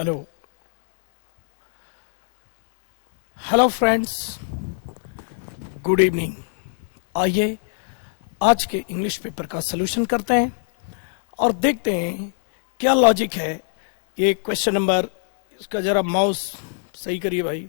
Hello hello friends, good evening. आइए आज के इंग्लिश पेपर का सलूशन करते हैं और देखते हैं क्या लॉजिक है। ये क्वेश्चन नंबर, इसका जरा माउस सही करिए भाई,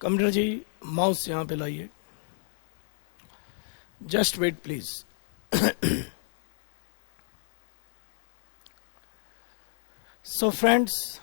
कंप्यूटर जी माउस यहां पे लाइए, just wait please. So friends,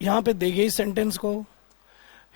यहां पे देखिए इस सेंटेंस को,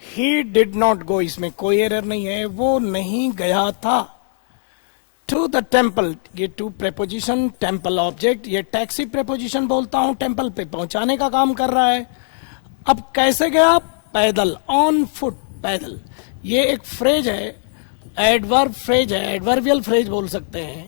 ही डिड नॉट गो, इसमें कोई एरर नहीं है, वो नहीं गया था। टू द टेम्पल, ये टू प्रेपोजिशन, टेम्पल ऑब्जेक्ट, ये टैक्सी प्रेपोजिशन बोलता हूं, टेम्पल पे पहुंचाने का काम कर रहा है। अब कैसे गया? पैदल, ऑन फुट, पैदल। ये एक फ्रेज है, एडवर्ब फ्रेज है, एडवर्बियल फ्रेज बोल सकते हैं,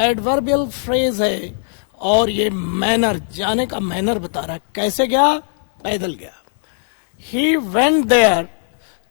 एडवर्बियल फ्रेज है। और ये मैनर, जाने का मैनर बता रहा है। कैसे गया? पैदल गया। He went there,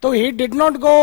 तो he did not go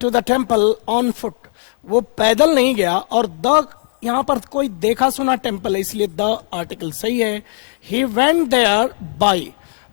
to the temple on foot, वो पैदल नहीं गया। और द यहां पर कोई देखा सुना टेम्पल है, इसलिए द आर्टिकल सही है। He went there by।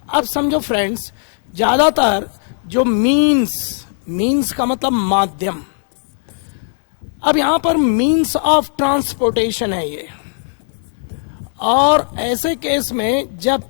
अब समझो फ्रेंड्स, ज्यादातर जो मीन्स का मतलब माध्यम, अब यहां पर मीन्स ऑफ ट्रांसपोर्टेशन है ये। और ऐसे केस में जब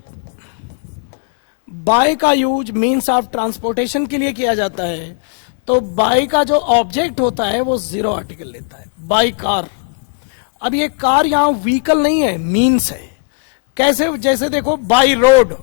बाय का यूज मीन्स ऑफ ट्रांसपोर्टेशन के लिए किया जाता है, तो बाय का जो ऑब्जेक्ट होता है वो जीरो आर्टिकल लेता है। बाय कार, अब ये कार यहां व्हीकल नहीं है, मीन्स है। कैसे? जैसे देखो बाय रोड,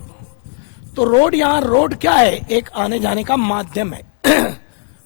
तो रोड, यहां रोड क्या है? एक आने जाने का माध्यम है।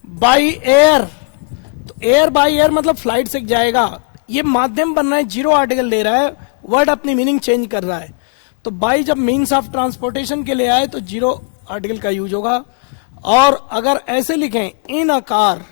बाय एयर, तो एयर बाय एयर मतलब फ्लाइट से जाएगा, ये माध्यम बन रहा है, जीरो आर्टिकल ले रहा है, वर्ड अपनी मीनिंग चेंज कर रहा है। तो बाई जब मीन्स ऑफ ट्रांसपोर्टेशन के लिए आए तो जीरो आर्टिकल का यूज होगा। और अगर ऐसे लिखें इन अ कार,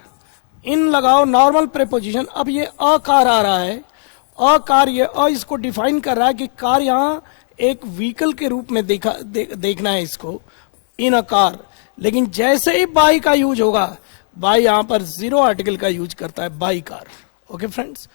इन लगाओ नॉर्मल प्रेपोजिशन, अब ये अ कार आ रहा है, अ कार, ये अ इसको डिफाइन कर रहा है कि कार यहां एक व्हीकल के रूप में देखना है इसको, इन अ कार। लेकिन जैसे ही बाई का यूज होगा, बाई यहां पर जीरो आर्टिकल का यूज करता है, बाई कार। ओके फ्रेंड्स,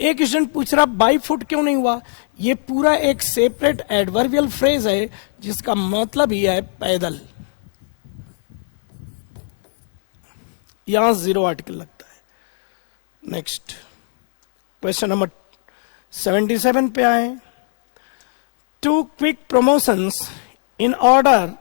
एक स्टूडेंट पूछ रहा बाई फुट क्यों नहीं हुआ? ये पूरा एक सेपरेट एडवर्बियल फ्रेज है जिसका मतलब ही है पैदल, यहां जीरो आर्टिकल लगता है। नेक्स्ट क्वेश्चन नंबर 77 पे आए। Two quick promotions in order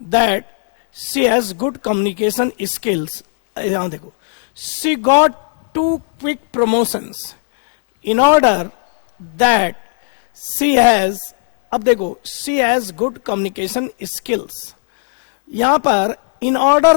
that she has good communication skills. यहां देखो, she got two quick promotions in order that she has, अब देखो she has good communication skills। यहां पर in order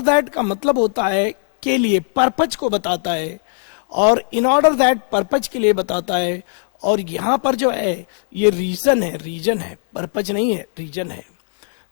that का मतलब होता है के लिए, पर्पज को बताता है, और in order that पर्पज के लिए बताता है। और यहां पर जो है ये रीजन है, पर्पज नहीं है, रीजन है।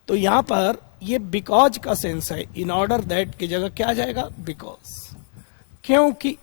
तो यहां पर ये बिकॉज का सेंस है, in order that की जगह क्या आ जाएगा? बिकॉज, क्योंकि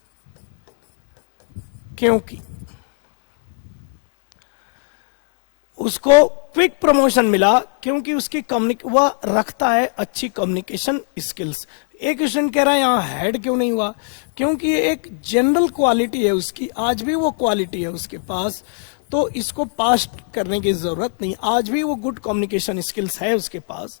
उसको क्विक प्रमोशन मिला, क्योंकि उसकी वह रखता है अच्छी कम्युनिकेशन स्किल्स। एक स्टूडेंट कह रहा है यहां हैड क्यों नहीं हुआ? क्योंकि ये एक जनरल क्वालिटी है उसकी, आज भी वो क्वालिटी है उसके पास, तो इसको पास्ट करने की जरूरत नहीं, आज भी वो गुड कम्युनिकेशन स्किल्स है उसके पास।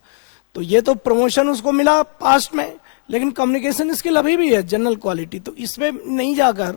तो ये तो प्रमोशन उसको मिला पास्ट में, लेकिन कम्युनिकेशन स्किल अभी भी है, जनरल क्वालिटी, तो इसमें नहीं जाकर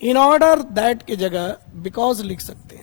इन ऑर्डर दैट की जगह बिकॉज लिख सकते हैं।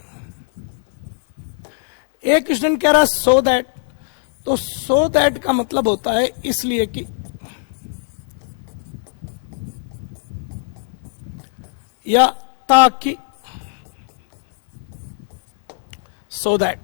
एक स्टूडेंट कह रहा है सो दैट, तो सो दैट का मतलब होता है इसलिए कि, या ताकि, सो दैट।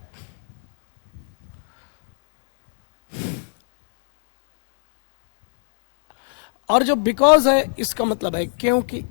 और जो बिकॉज है इसका मतलब है क्योंकि।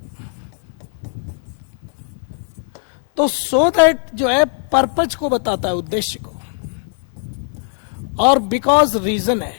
तो सो दैट जो है पर्पज को बताता है, उद्देश्य को, और बिकॉज रीजन है।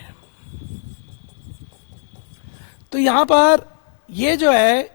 तो यहां पर ये जो है,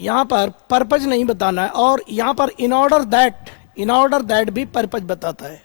यहां पर पर्पज नहीं बताना है, और यहां पर इन ऑर्डर दैट भी पर्पज बताता है,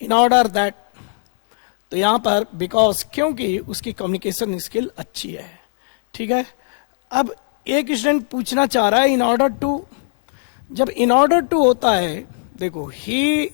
इन ऑर्डर दैट। तो यहां पर बिकॉज, क्योंकि उसकी कम्युनिकेशन स्किल अच्छी है। ठीक है, अब एक स्टूडेंट पूछना चाह रहा है इन ऑर्डर टू, जब इन ऑर्डर टू होता है, देखो ही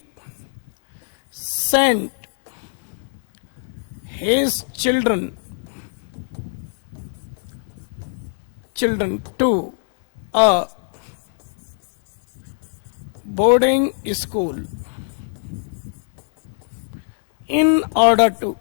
sent his children to a boarding school in order to,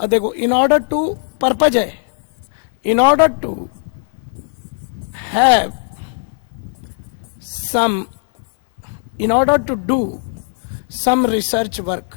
देखो in order to पर्पज है, in order to have some, in order to do some research work.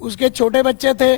उसके छोटे बच्चे थे,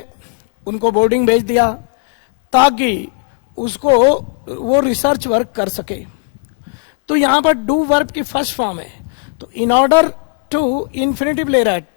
उनको बोर्डिंग भेज दिया ताकि उसको वो रिसर्च वर्क कर सके. तो यहां पर डू वर्ब की फर्स्ट फॉर्म है, तो इन ऑर्डर टू इंफिनिटिव ले रहा है,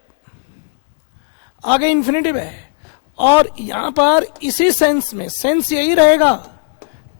आगे इंफिनिटिव है, और यहां पर इसी सेंस में सेंस यही रहेगा.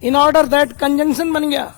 इन ऑर्डर दैट कंजंक्शन बन गया,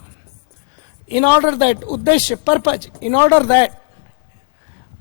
इन ऑर्डर दैट उद्देश्य पर्पज, इन ऑर्डर दैट.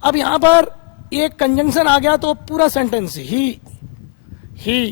अब यहां पर एक कंजंक्शन आ गया तो पूरा सेंटेंस ही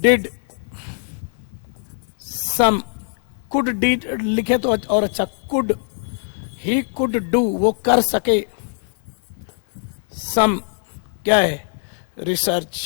डिड सम, कुड डिड लिखे तो और अच्छा, कुड, ही कुड डू, वो कर सके, सम क्या है, रिसर्च.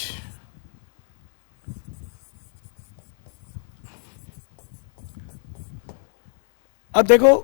अब देखो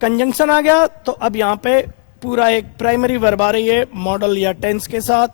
कंजंक्शन आ गया, तो अब यहां पे पूरा एक प्राइमरी वर्ब आ रही है मॉडल या टेंस के साथ.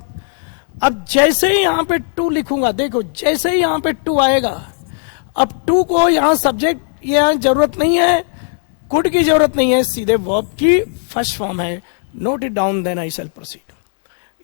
अब जैसे ही यहां पे टू लिखूंगा, देखो जैसे ही यहां पे टू आएगा, अब टू को यहां सब्जेक्ट यहां जरूरत नहीं है, कुड की जरूरत नहीं है, सीधे वर्ब की फर्स्ट फॉर्म है. Note it down then I shall proceed.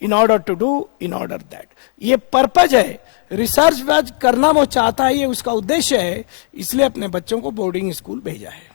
In order to do, in order that, ये पर्पज है, रिसर्च वर्क करना वो चाहता है, ये उसका उद्देश्य है, इसलिए अपने बच्चों को बोर्डिंग स्कूल भेजा है.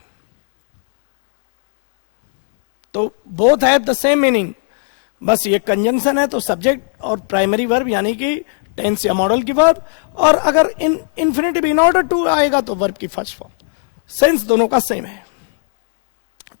तो both have the same meaning, बस ये कंजंक्शन है तो सब्जेक्ट और प्राइमरी वर्ब यानी कि टेंस या मॉडल की वर्ब, और अगर इंफिनिटिव इन ऑर्डर टू आएगा तो वर्ब की फर्स्ट फॉर्म. सेंस दोनों का सेम है.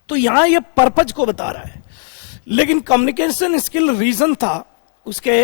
तो यहां ये पर्पज को बता रहा है, लेकिन कम्युनिकेशन स्किल रीजन था उसके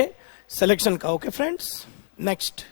सिलेक्शन का. Okay friends, next.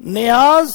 Neha's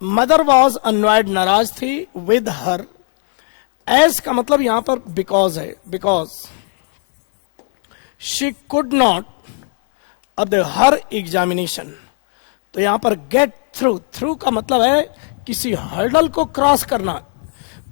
mother was annoyed, नाराज थी, विद हर. एज का मतलब यहां पर बिकॉज है, बिकॉज शी कुड नॉट, अब हर एग्जामिनेशन, तो यहां पर गेट थ्रू, थ्रू का मतलब है किसी हर्डल को क्रॉस करना,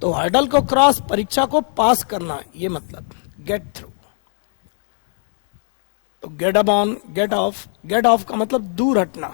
तो हर्डल को क्रॉस, परीक्षा को पास करना, ये मतलब गेट थ्रू. तो get up on, get off, get off का मतलब दूर हटना,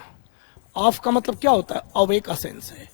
ऑफ का मतलब क्या होता है, अवे का सेंस है,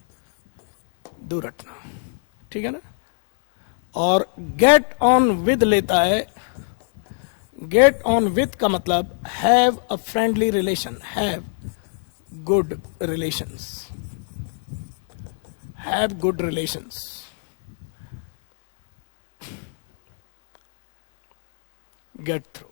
दूर हटना, ठीक है ना. और गेट ऑन विद लेता है, गेट ऑन विद का मतलब have a friendly relation, have good relations, have good relations. Get through.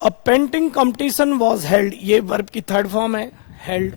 A painting competition was held, ये वर्ब की थर्ड फॉर्म है, हेल्ड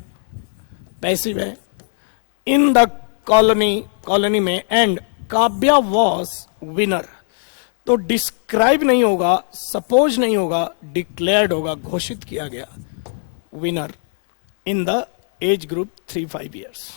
पैसिव है, इन द कॉलोनी, कॉलोनी में, and Kavya was winner. तो describe नहीं होगा, सपोज नहीं होगा, डिक्लेयर्ड होगा, घोषित किया गया, winner in the age group 3-5 years.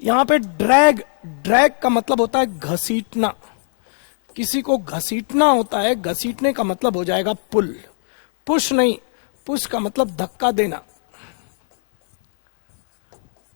यहां पे ड्रैग, ड्रैग का मतलब होता है घसीटना, किसी को घसीटना होता है, घसीटने का मतलब हो जाएगा पुल. पुश नहीं, पुश का मतलब धक्का देना.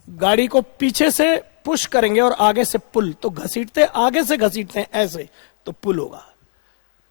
गाड़ी को पीछे से पुश करेंगे और आगे से पुल, तो घसीटते, आगे से घसीटते हैं ऐसे, तो पुल होगा,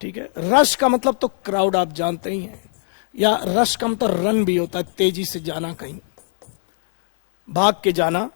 ठीक है. रश का मतलब तो क्राउड आप जानते ही हैं, या रश का मतलब रन भी होता है, तेजी से जाना, कहीं भाग के जाना,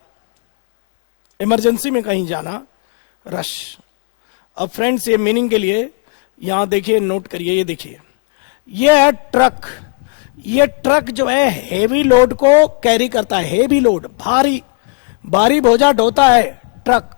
इमरजेंसी में कहीं जाना, रश. अब फ्रेंड्स ये मीनिंग के लिए यहां देखिए, नोट करिए, ये देखिए, ये है ट्रक. ये ट्रक जो है हेवी लोड को कैरी करता है, हेवी लोड, भारी भारी बोझा ढोता है ट्रक.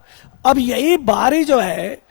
अब यही भारी जो है,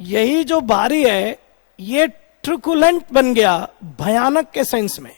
यही जो भारी है, ये ट्रुकुलेंट बन गया, भयानक के सेंस में,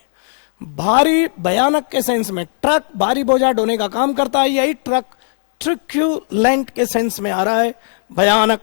भारी भयानक के सेंस में. ट्रक भारी बोझा ढोने का काम करता है, यही ट्रक ट्रुकुलेंट के सेंस में आ रहा है, भयानक.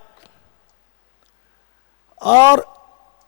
और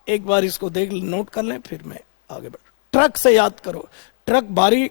एक बार इसको देख नोट कर लें, फिर मैं आगे बढ़। ट्रक से याद करो, ट्रक भारी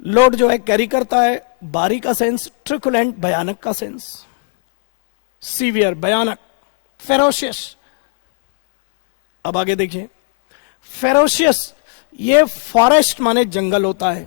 लोड जो है कैरी करता है, भारी का सेंस, ट्रिकुलेंट भयानक का सेंस, सीवियर भयानक, फेरोशियस। अब आगे देखिए, फेरोशियस ये फॉरेस्ट माने जंगल होता है,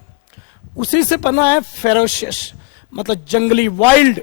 उसी से बना है फेरोशियस, मतलब जंगली, वाइल्ड,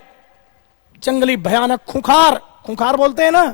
जंगली, भयानक, खूंखार, खूंखार बोलते हैं ना।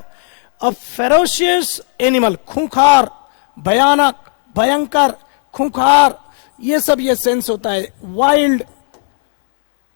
अब फेरोशियस एनिमल, खूंखार, भयानक, भयंकर, खूंखार, ये सब ये सेंस होता है। वाइल्ड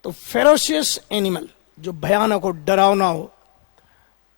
तो फेरोशियस एनिमल जो भयानक हो, डरावना हो,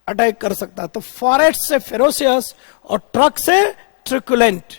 अटैक कर सकता है। तो फॉरेस्ट से फेरोशियस और ट्रक से ट्रिकुलेंट।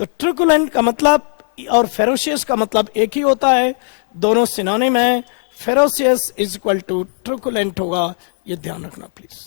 तो ट्रिकुलेंट का मतलब और फेरोशियस का मतलब एक ही होता है, दोनों सिनोनिम है। फेरोशियस इज इक्वल टू ट्रिकुलेंट होगा, ये ध्यान रखना प्लीज।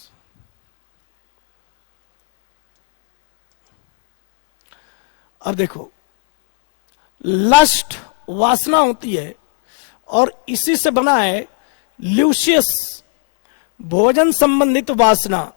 अब देखो, लस्ट वासना होती है और इसी से बना है ल्यूशियस, भोजन संबंधित वासना,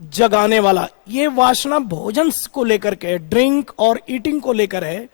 जगाने वाला। ये वासना भोजन को लेकर के, ड्रिंक और ईटिंग को लेकर है।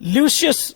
ल्यूशियस,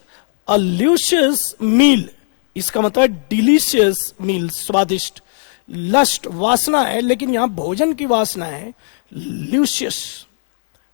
अ ल्यूशियस मील, इसका मतलब डिलीशियस मील, स्वादिष्ट। लस्ट वासना है, लेकिन यहां भोजन की वासना है। ल्यूशियस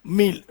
मील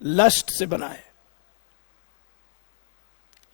लस्ट से बना है,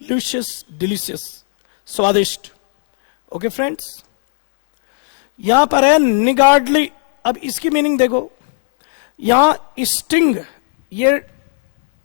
ल्यूशियस, डिलीशियस, स्वादिष्ट। ओके फ्रेंड्स, यहां पर है निगार्डली। अब इसकी मीनिंग देखो, यहां स्टिंग, ये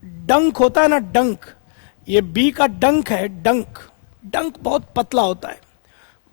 डंक होता है ना, डंक, ये बी का डंक है, डंक। डंक बहुत पतला होता है,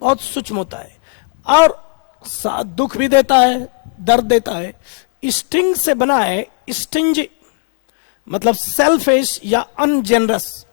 बहुत सूक्ष्म होता है और दुख भी देता है, दर्द देता है। स्टिंग से बना है स्टिंजी, मतलब सेल्फिश या अनजेनरस।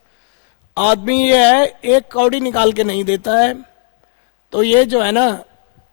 आदमी ये है, एक कौड़ी निकाल के नहीं देता है, तो ये जो है ना,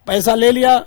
पैसा ले लिया,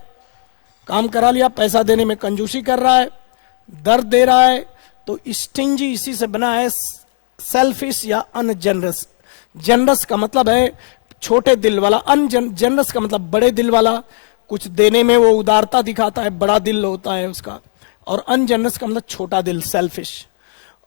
काम करा लिया, पैसा देने में कंजूसी कर रहा है, दर्द दे रहा है। तो स्टिंजी इसी से बना है, सेल्फिश या अनजेनरस। जेनरस का मतलब है छोटे दिल वाला, अनजेनरस का मतलब बड़े दिल वाला, कुछ देने में वो उदारता दिखाता है, बड़ा दिल होता है उसका। और अनजेनरस का मतलब छोटा दिल, सेल्फिश।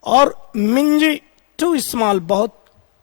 और मिंजी, टू स्मॉल, बहुत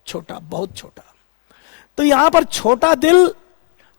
छोटा, बहुत छोटा। तो यहां पर छोटा दिल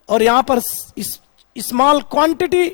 और यहां पर स्मॉल क्वांटिटी,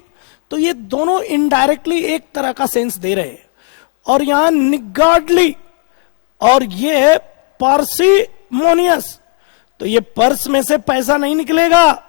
तो ये दोनों इनडायरेक्टली एक तरह का सेंस दे रहे हैं। और यहां निगार्डली, और ये है पार्सिमोनियस, तो ये पर्स में से पैसा नहीं निकलेगा,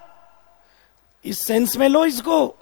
इस सेंस में लो इसको।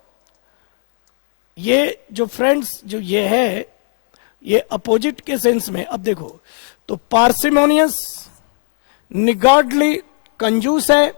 ये जो फ्रेंड्स, जो ये है, ये अपोजिट के सेंस में। अब देखो, तो पार्सिमोनियस, निगार्डली कंजूस है,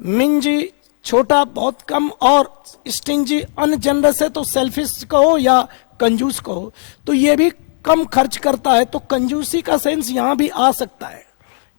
मिंजी छोटा, बहुत कम, और स्टिंजी अनजेनरस है, तो सेल्फिश कहो या कंजूस कहो। तो ये भी कम खर्च करता है, तो कंजूसी का सेंस यहां भी आ सकता है,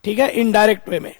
ठीक है, इनडायरेक्ट वे में।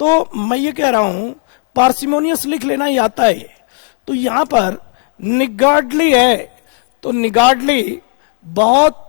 तो मैं ये कह रहा हूं, पार्सिमोनियस लिख लेना ही आता है ये। तो यहां पर निगार्डली है, तो निगार्डली बहुत,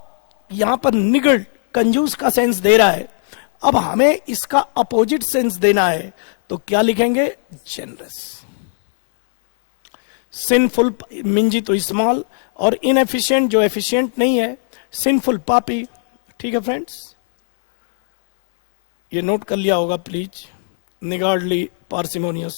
यहां पर निगड़, कंजूस का सेंस दे रहा है। अब हमें इसका अपोजिट सेंस देना है, तो क्या लिखेंगे? जेनरस। सिनफुल, मिंजी तो स्मॉल, और इनएफिशिएंट जो एफिशिएंट नहीं है, सिनफुल, पापी। ठीक है फ्रेंड्स, ये नोट कर लिया होगा प्लीज, निगार्डली, पार्सिमोनियस।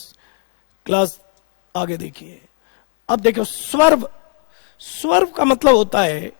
क्लास आगे देखिए। अब देखो, स्वर्व, स्वर्व का मतलब होता है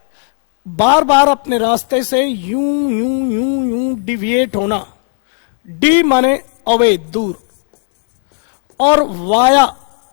बार बार अपने रास्ते से यूं यूं यूं यूं डिविएट होना। डी माने अवे, दूर, और वाया,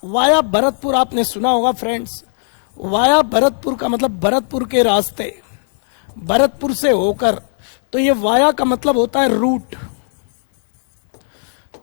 वाया भरतपुर आपने सुना होगा फ्रेंड्स। वाया भरतपुर का मतलब भरतपुर के रास्ते, भरतपुर से होकर, तो ये वाया का मतलब होता है रूट।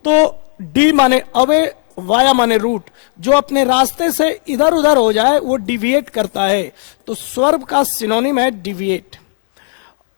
तो डी माने अवे, वाया माने रूट, जो अपने रास्ते से इधर उधर हो जाए वो डिविएट करता है। तो स्वर्व का सिनोनिम है डिविएट।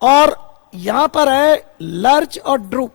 और यहां पर है लर्च और ड्रूप,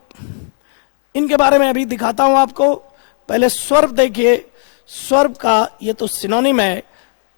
इनके बारे में अभी दिखाता हूं आपको। पहले स्वर्व देखिए, स्वर्व का ये तो सिनोनिम है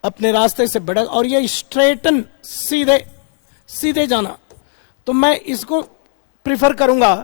अपने रास्ते से बढ़, और ये स्ट्रेटन, सीधे सीधे जाना, तो मैं इसको प्रिफर करूंगा।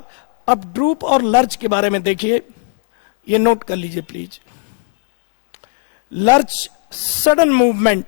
अब ड्रूप और लर्च के बारे में देखिए, ये नोट कर लीजिए please. Lurch, sudden movement,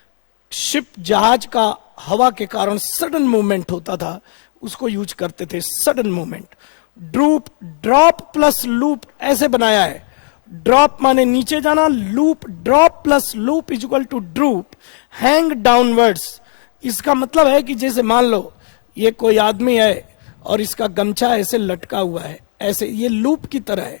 ship जहाज का हवा के कारण सडन मूवमेंट होता था, उसको यूज करते थे, sudden movement. Droop, drop plus loop ऐसे बनाया है। ड्रॉप माने नीचे जाना, loop, drop plus loop is equal to droop. Hang downwards, इसका मतलब है कि जैसे मान लो ये कोई आदमी है और इसका गमछा ऐसे लटका हुआ है, ऐसे, ये लूप की तरह है।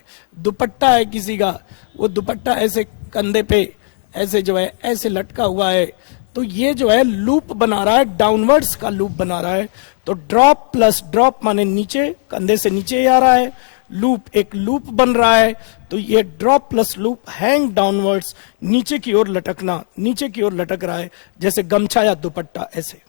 दुपट्टा है किसी का, वो दुपट्टा ऐसे कंधे पे ऐसे जो है ऐसे लटका हुआ है, तो ये जो है लूप बना रहा है, डाउनवर्ड्स का लूप बना रहा है। तो ड्रॉप प्लस ड्रॉप माने नीचे, कंधे से नीचे ही आ रहा है, लूप एक लूप बन रहा है, तो ये drop plus loop, hang downwards, नीचे की ओर लटकना, नीचे की ओर लटक रहा है जैसे गमछा या दुपट्टा ऐसे।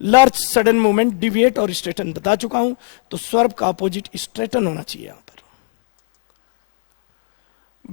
लर्च, सडन मूवमेंट, डिविएट और स्ट्रेटन बता चुका हूं, तो स्वर्ब का अपोजिट स्ट्रेटन होना चाहिए यहां पर।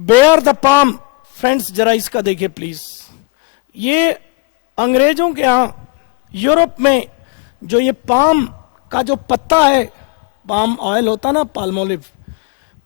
बेयर द पाम, फ्रेंड्स जरा इसका देखिए प्लीज। ये अंग्रेजों के यहां यूरोप में जो ये पाम का जो पत्ता है, पाम ऑयल होता ना, पाल्मोलिव,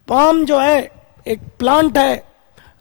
पाम जो है एक प्लांट है,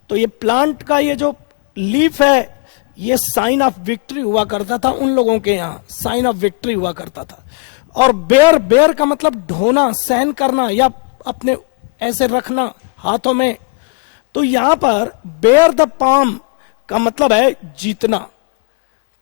तो ये प्लांट का ये जो लीफ है, ये साइन ऑफ विक्ट्री हुआ करता था उन लोगों के यहां, साइन ऑफ विक्ट्री हुआ करता था। और बेयर, बेयर का मतलब ढोना, सहन करना या अपने ऐसे रखना हाथों में। तो यहां पर बेयर द पाम का मतलब है जीतना,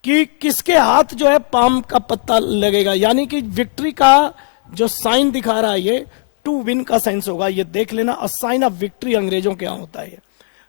कि किसके हाथ जो है पाम का पत्ता लगेगा, यानी कि विक्ट्री का जो साइन दिखा रहा है, ये टू विन का सेंस होगा, ये देख लेना। अ साइन ऑफ विक्ट्री अंग्रेजों के यहां होता है।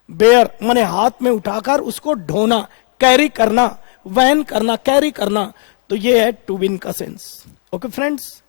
बेयर माने हाथ में उठाकर उसको ढोना, कैरी करना, वहन करना, कैरी करना, तो ये है टू विन का sense. Okay friends,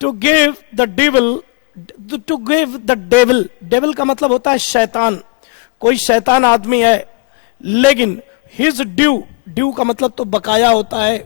to give the devil, to give the devil, devil का मतलब होता है शैतान, कोई शैतान आदमी है, लेकिन हिज ड्यू, ड्यू का मतलब तो बकाया होता है,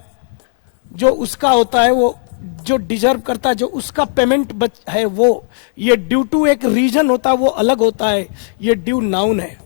जो उसका होता है, वो जो डिजर्व करता है, जो उसका पेमेंट है वो। ये ड्यू टू एक रीजन होता है, वो अलग होता है, ये ड्यू नाउन है,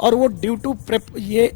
और वो ड्यू टू, ये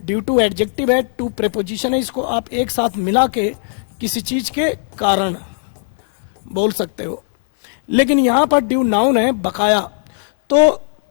ड्यू टू एडजेक्टिव है, टू प्रेपोजिशन है, इसको आप एक साथ मिला के किसी चीज के कारण बोल सकते हो, लेकिन यहां पर ड्यू नाउन है, बकाया। तो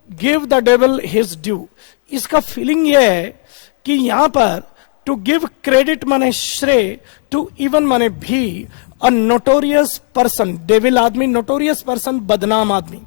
give the devil his due, इसका फीलिंग यह है कि यहां पर टू गिव क्रेडिट माने श्रेय, टू इवन माने भी, अ नोटोरियस पर्सन, डेविल आदमी, नोटोरियस पर्सन बदनाम आदमी।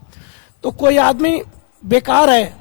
तो कोई आदमी बेकार है,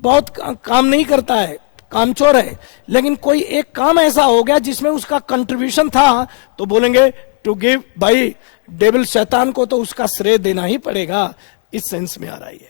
बहुत काम नहीं करता है, कामचोर है, लेकिन कोई एक काम ऐसा हो गया जिसमें उसका कंट्रीब्यूशन था, तो बोलेंगे टू गिव, भाई डेविल शैतान को तो उसका श्रेय देना ही पड़ेगा, इस सेंस में आ रहा है।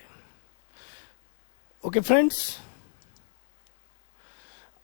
Okay friends,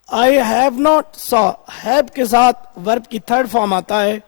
I have not saw, have के साथ वर्ब की थर्ड फॉर्म आता है,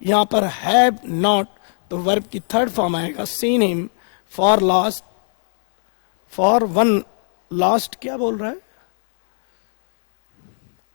यहां पर हैव नॉट, तो वर्ब की थर्ड फॉर्म आएगा seen him, for last, for one last, क्या बोल रहा है,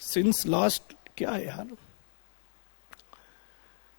सिंस लास्ट क्या है यार,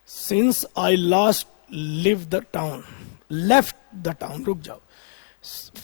since I last live the town, left the town, रुक जाओ,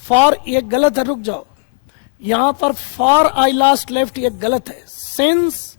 फॉर ये गलत है, रुक जाओ, यहां पर फॉर आई लास्ट लेफ्ट ये गलत है, सिंस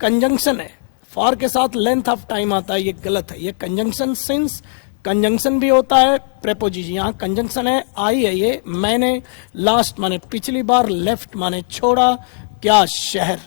कंजंक्शन है, फॉर के साथ लेंथ ऑफ टाइम आता है, ये गलत है, ये कंजंक्शन, सिंस कंजंक्शन भी होता है, प्रेपोजिशन, यहां कंजंक्शन है, आई है ये, मैंने, लास्ट माने पिछली बार, लेफ्ट माने छोड़ा, क्या, शहर।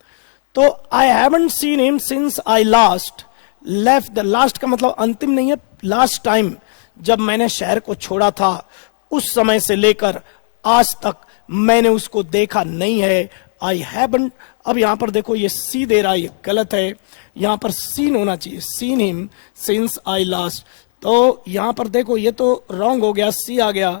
तो I haven't seen him since I last left, the last का मतलब अंतिम नहीं है, लास्ट टाइम जब मैंने शहर को छोड़ा था, उस समय से लेकर आज तक मैंने उसको देखा नहीं है, आई हैवंट। अब यहां पर देखो ये सी दे रहा है, ये गलत है, यहां पर सीन होना चाहिए, scene him since I last, तो यहां पर देखो ये तो रॉन्ग हो गया, सी आ गया,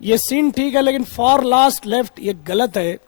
ये सीन ठीक है, लेकिन फॉर लास्ट लेफ्ट ये गलत है,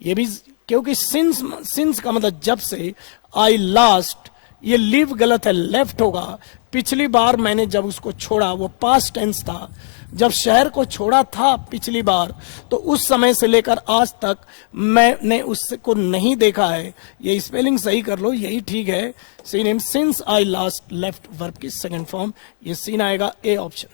ये भी, क्योंकि सिंस का मतलब जब से, आई लास्ट, ये लीव गलत है, लेफ्ट होगा, पिछली बार मैंने जब उसको छोड़ा, वो पास्ट टेंस था, जब शहर को छोड़ा था पिछली बार, तो उस समय से लेकर आज तक मैंने उसको नहीं देखा है, ये स्पेलिंग सही कर लो, यही ठीक है, seen him since I last left, verb की सेकंड फॉर्म, ये सीन आएगा, A option.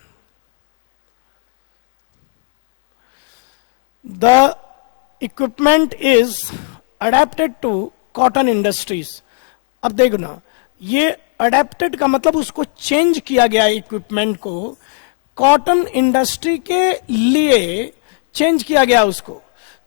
The equipment is adapted to cotton industries. अब देखो ना, ये अडेप्टेड का मतलब उसको चेंज किया गया, इक्विपमेंट को कॉटन इंडस्ट्री के लिए चेंज किया गया उसको।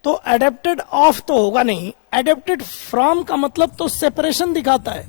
तो अडेप्टेड ऑफ तो होगा नहीं, अडेप्टेड फ्रॉम का मतलब तो सेपरेशन दिखाता है,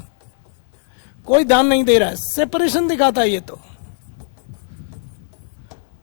कोई ध्यान नहीं दे रहा है, सेपरेशन दिखाता है ये तो।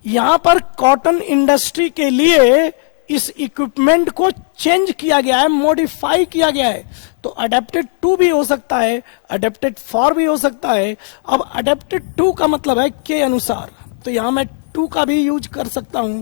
यहां पर कॉटन इंडस्ट्री के लिए इस इक्विपमेंट को चेंज किया गया है, मॉडिफाई किया गया है, तो अडेप्टेड टू भी हो सकता है, अडेप्टेड फॉर भी हो सकता है। अब अडेप्टेड टू का मतलब है के अनुसार, तो यहां मैं टू का भी यूज कर सकता हूं,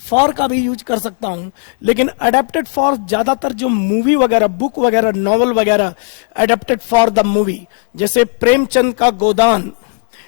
फॉर का भी यूज कर सकता हूं, लेकिन अडेप्टेड फॉर ज्यादातर जो मूवी वगैरह, बुक वगैरह, नॉवल वगैरह, अडेप्टेड फॉर द मूवी, जैसे प्रेमचंद का गोदान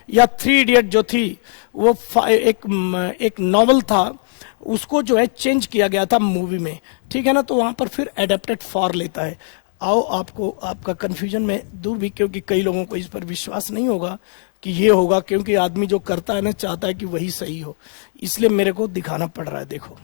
या थ्री इडियट जो थी वो एक नॉवल था, उसको जो है चेंज किया गया था मूवी में, ठीक है ना, तो वहां पर फिर एडेप्टेड फॉर लेता है। आओ आपको आपका कंफ्यूजन में दूर भी, क्योंकि कई लोगों को इस पर विश्वास नहीं होगा कि ये होगा, क्योंकि आदमी जो करता है ना चाहता है कि वही सही हो, इसलिए मेरे को दिखाना पड़ रहा है। देखो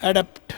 एडेप्ट,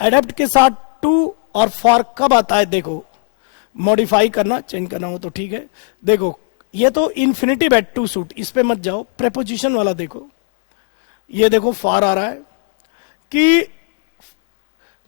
एडेप्ट के साथ टू और फॉर कब आता है, देखो मॉडिफाई करना, चेंज करना हो तो ठीक है। देखो ये तो इन्फिनिटिव है, टू सूट, इस पे मत जाओ, प्रेपोजिशन वाला देखो, ये देखो फॉर आ रहा है कि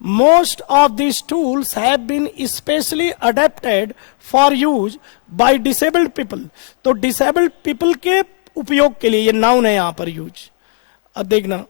most of these tools have been specially adapted for use by disabled people, तो disabled people के उपयोग के लिए ये नाउन है यहां पर यूज। अब देखना,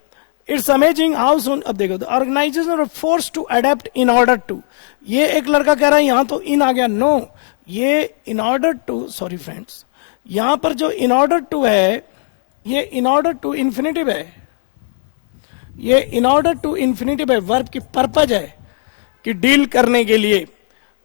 इट्स अमेजिंग हाउ सुन, अब देखो the organisation are force to adapt in order to, ये एक लड़का कह रहा है यहां तो इन आ गया, नो ये in order to, sorry friends, यहां पर जो इन ऑर्डर टू है ये इन ऑर्डर टू इंफिनिटिव है, ये इन ऑर्डर टू इंफिनिटिव है, वर्ब की पर्पज है कि डील करने के लिए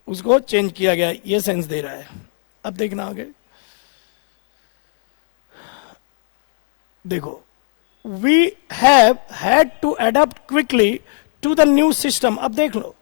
उसको चेंज किया गया, ये सेंस दे रहा है। अब देखना आगे, देखो we have had to adopt quickly to the new system, अब देख लो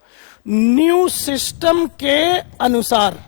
न्यू सिस्टम के अनुसार,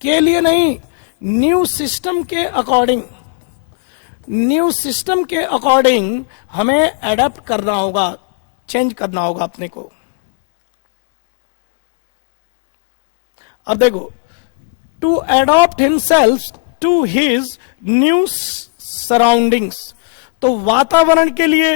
के लिए नहीं, न्यू सिस्टम के अकॉर्डिंग, न्यू सिस्टम के अकॉर्डिंग हमें एडप्ट करना होगा, चेंज करना होगा अपने को। अब देखो to adopt himself to his new surroundings, तो वातावरण के लिए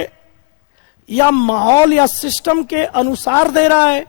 या माहौल या सिस्टम के अनुसार दे रहा है,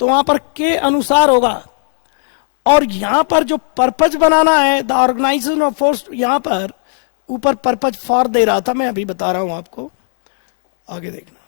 तो वहां पर के अनुसार होगा। और यहां पर जो पर्पज बनाना है, द ऑर्गेनाइजेशन ऑफ फोर्स, यहां पर ऊपर पर्पज फॉर दे रहा था, मैं अभी बता रहा हूं आपको, आगे देखना।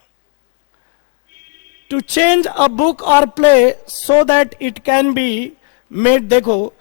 टू चेंज अ बुक और play so that it can be made, देखो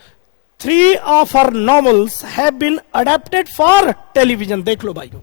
3 of our novels have been adapted for television, देख लो भाइयों,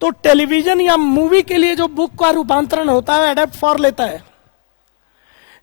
तो टेलीविजन या मूवी के लिए जो बुक का रूपांतरण होता है अडेप्ट फॉर लेता है,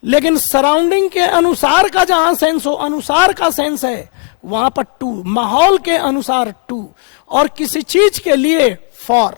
लेकिन सराउंडिंग के अनुसार का जहां सेंस हो, अनुसार का सेंस है वहां पर टू, माहौल के अनुसार टू, और किसी चीज के लिए फॉर,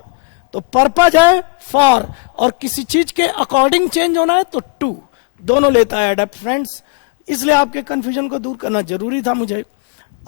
तो पर्पज है फॉर, और किसी चीज के अकॉर्डिंग चेंज होना है तो टू, दोनों लेता है अडेप्ट फ्रेंड्स, इसलिए आपके कंफ्यूजन को दूर करना जरूरी था मुझे।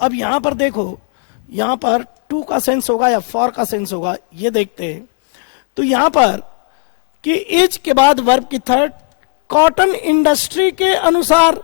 अब यहां पर देखो, यहां पर टू का सेंस होगा या फॉर का सेंस होगा, ये देखते हैं। तो यहां पर कि इज के बाद वर्ब की थर्ड, कॉटन इंडस्ट्री के अनुसार,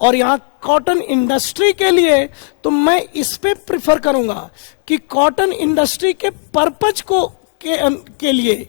और यहां कॉटन इंडस्ट्री के लिए, तो मैं इस पे प्रिफर करूंगा कि कॉटन इंडस्ट्री के पर्पज को के लिए,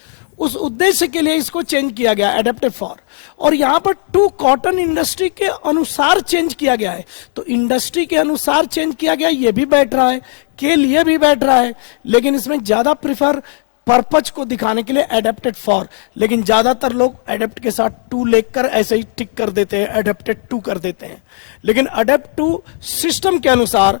उस उद्देश्य के लिए इसको चेंज किया गया एडेप्टेड फॉर, और यहां पर टू कॉटन इंडस्ट्री के अनुसार चेंज किया गया है, तो इंडस्ट्री के अनुसार चेंज किया गया, ये भी बैठ रहा है, के लिए भी बैठ रहा है, लेकिन इसमें ज्यादा प्रिफर पर्पज को दिखाने के लिए एडेप्टेड फॉर, लेकिन ज्यादातर लोग एडेप्ट के साथ टू लेकर ऐसे ही टिक कर देते हैं, एडेप्टेड टू कर देते हैं, लेकिन एडेप्ट टू सिस्टम के अनुसार,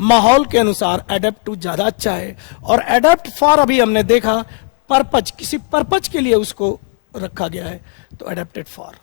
माहौल के अनुसार एडेप्ट टू ज्यादा अच्छा है। और एडेप्ट फॉर अभी हमने देखा पर्पज, किसी पर्पज के लिए उसको रखा गया है, तो adapted for.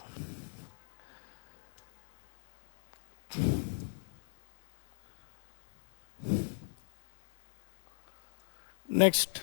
Next,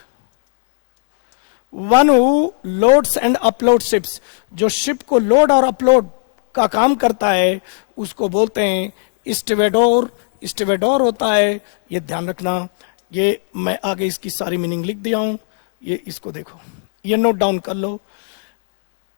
one who loads and upload ships, जो शिप को लोड और अपलोड का काम करता है उसको बोलते हैं स्टीवेडोर। स्टीवेडोर होता है, ये ध्यान रखना, ये मैं आगे इसकी सारी मीनिंग लिख दिया हूं, ये इसको देखो, ये नोट डाउन कर लो।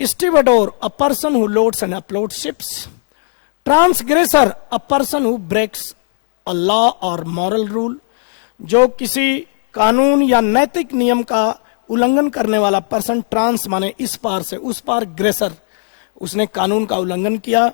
Stevedore, a person who loads and upload ships. Transgressor, a person who breaks a law और मॉरल रूल, जो किसी कानून या नैतिक नियम का उल्लंघन करने वाला पर्सन, ट्रांस माने इस पार से उस पार, ग्रेसर उसने कानून का उल्लंघन किया।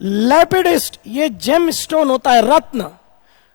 लैपिडिस्ट ये जेम स्टोन होता है, रत्न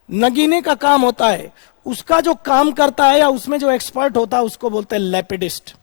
नगीने का काम होता है, उसका जो काम करता है या उसमें जो एक्सपर्ट होता है उसको बोलते हैं लैपिडिस्ट।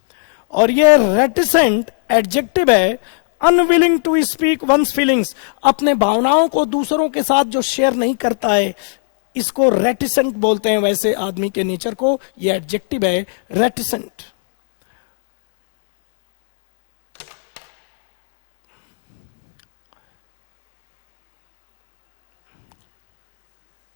और ये रेटिसेंट एडजेक्टिव है, unwilling to speak one's feelings, अपने भावनाओं को दूसरों के साथ जो शेयर नहीं करता है, इसको रेटिसेंट बोलते हैं। वैसे आदमी के नेचर को ये एडजेक्टिव है रेटिसेंट।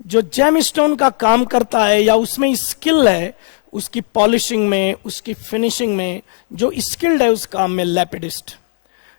जो जेमस्टोन का काम करता है या उसमें स्किल है, उसकी पॉलिशिंग में, उसकी फिनिशिंग में जो स्किल्ड है उस काम में, लैपिडिस्ट।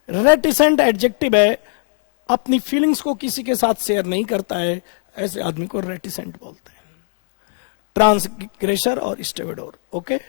रेटिसेंट एडजेक्टिव है, अपनी फीलिंग्स को किसी के साथ शेयर नहीं करता है, ऐसे आदमी को रेटिसेंट बोलते हैं। ट्रांसग्रेसर और स्टेवेडोर। ओके,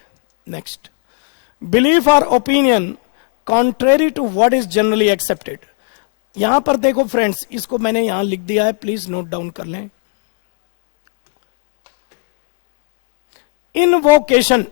नेक्स्ट, बिलीफ और opinion contrary to what is generally accepted. यहां पर देखो फ्रेंड्स, इसको मैंने यहां लिख दिया है, प्लीज नोट डाउन कर लें। इनवोकेशन,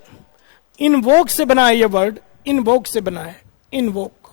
इनवोक से बना है ये वर्ड, इनवोक से बना है, इनवोक,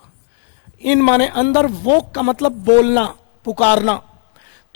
इन माने अंदर, वोक का मतलब बोलना, पुकारना।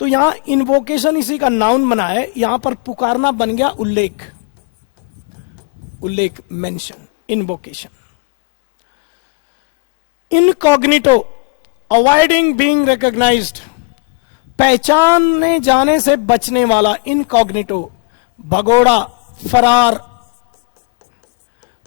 तो यहां इनवोकेशन इसी का नाउन बना है, यहां पर पुकारना बन गया उल्लेख, उल्लेख, mention, invocation. Incognito, avoiding being recognised, पहचाने जाने से बचने वाला, इनकॉग्निटो। भगोड़ा, फरार,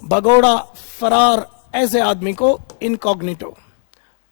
भगोड़ा, फरार, ऐसे आदमी को incognito.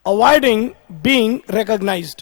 Avoiding being recognised.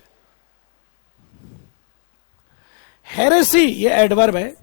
Heresy, ये एडवर्ब है,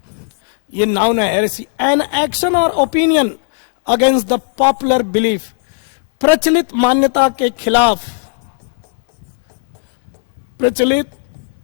ये नाउन है, हेरेसी। एन एक्शन और opinion against the popular belief, प्रचलित मान्यता के खिलाफ, प्रचलित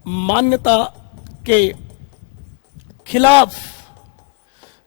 मान्यता के खिलाफ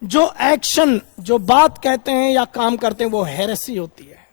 जो एक्शन, जो बात कहते हैं या काम करते हैं, वो हेरेसी होती है।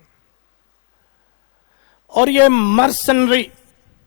और ये mercenary,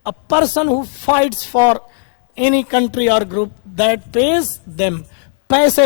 a person who fights for any country और ग्रुप दैट पेज देम, पैसे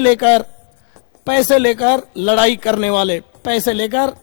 लेकर लड़ाई करने वाले, पैसे लेकर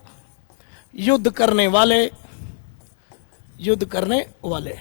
युद्ध करने वाले, युद्ध करने वाले।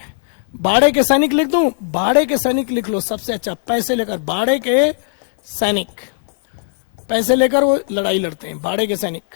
भाड़े के सैनिक लिख दूं, भाड़े के सैनिक लिख लो, सबसे अच्छा। पैसे लेकर, भाड़े के सैनिक, पैसे लेकर वो लड़ाई लड़ते हैं, भाड़े के सैनिक।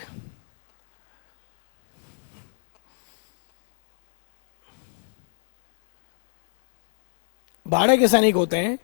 भाड़े के सैनिक होते हैं।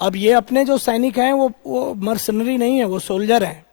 अब ये अपने जो सैनिक हैं वो मर्सनरी नहीं है, वो सोल्जर हैं।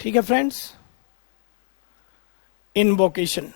ठीक है फ्रेंड्स। इनवोकेशन,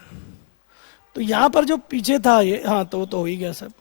तो यहां पर जो पीछे था ये, हाँ तो हो ही गया सब।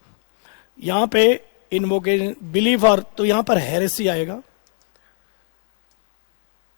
यहां पे इनवोकेशन, बिलीफ, और तो यहां पर हेरेसी आएगा।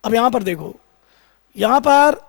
अब यहां पर देखो, यहां पर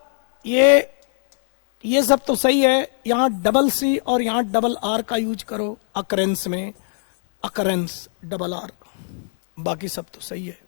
ये सब तो सही है, यहां डबल सी और यहां डबल आर का यूज करो अकरेंस में, अकरेंस डबल आर, बाकी सब तो सही है।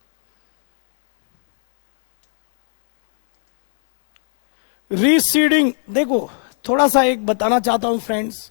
रीसीडिंग, देखो थोड़ा सा एक बताना चाहता हूं फ्रेंड्स,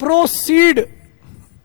प्रोसीड,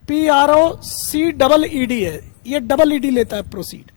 PROCEED है, ये डबल ईडी लेता है प्रोसीड।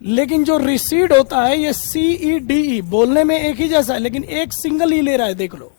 लेकिन जो रिसीड होता है ये CEDE, बोलने में एक ही जैसा है लेकिन एक सिंगल ही ले रहा है, देख लो।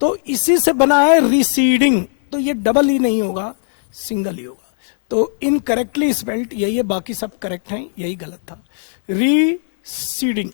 तो इसी से बना है रिसीडिंग, तो ये डबल ही नहीं होगा, सिंगल ही होगा। तो इनकरेक्टली स्पेल्ड यही है, बाकी सब करेक्ट हैं, यही गलत था। रीसीडिंग,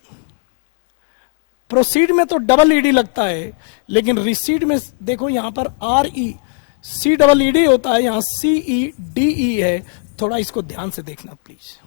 प्रोसीड में तो डबल ईडी लगता है, लेकिन रिसीड में देखो यहां पर RECEED होता है, यहां CEDE है। थोड़ा इसको ध्यान से देखना प्लीज।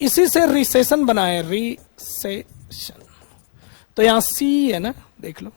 इसी से रिसेशन बना है, रिसेशन, तो यहां C है ना, देख लो।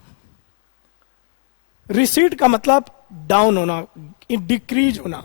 रिसीड का मतलब डाउन होना, डिक्रीज होना,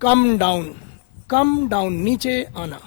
कम डाउन, नीचे आना।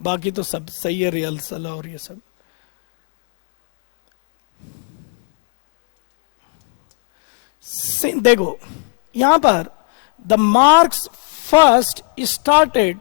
बाकी तो सब सही है, रिहर्सल और ये सब। देखो यहां पर the marks first started,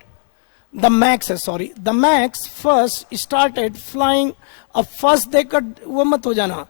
the max first started flying. अब फर्स्ट देखकर वो मत हो जाना,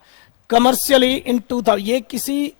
कमर्शियली इन 2000, ये किसी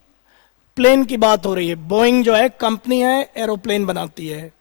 प्लेन की बात हो रही है। बोइंग जो है कंपनी है, एरोप्लेन बनाती है।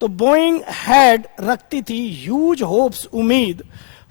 तो बोइंग हैड रखती थी ह्यूज होप्स, उम्मीद,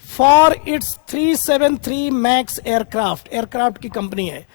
for its 373 max aircraft, aircraft की कंपनी है,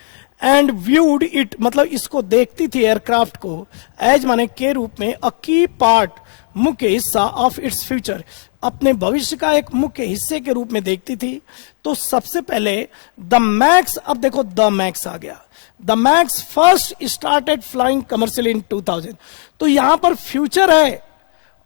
एंड व्यूड इट, मतलब इसको देखती थी एयरक्राफ्ट को, एज माने के रूप में, अ की पार्ट, मुख्य हिस्सा, ऑफ इट्स फ्यूचर, अपने भविष्य का एक मुख्य हिस्से के रूप में देखती थी। तो सबसे पहले द मैक्स, अब देखो द मैक्स आ गया, the max first started flying commercial इन 2000। तो यहां पर फ्यूचर है,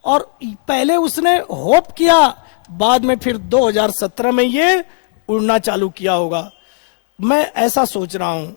और पहले उसने होप किया, बाद में फिर 2017 में ये उड़ना चालू किया होगा, मैं ऐसा सोच रहा हूं।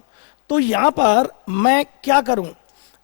तो यहां पर मैं क्या करूं,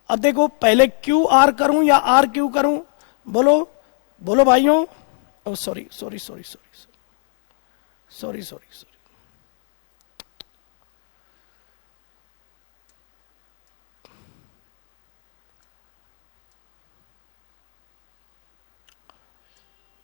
अब देखो पहले क्यू आर करूं या आर क्यू करूं, बोलो बोलो भाइयों। Sorry sorry sorry sorry sorry sorry sorry,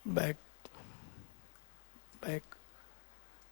back back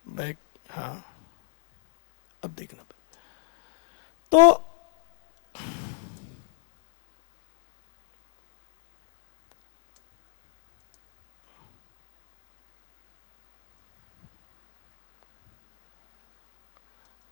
back, हाँ अब देखना। तो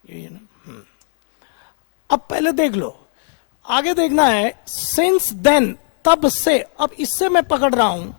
ये ना, अब पहले देख लो, आगे देखना है। सिंस देन, तब से, अब इससे मैं पकड़ रहा हूं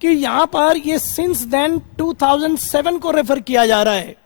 कि यहां पर ये सिंस देन 2007 को रेफर किया जा रहा है।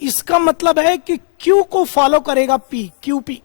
इसका मतलब है कि क्यू को फॉलो करेगा पी, क्यूपी।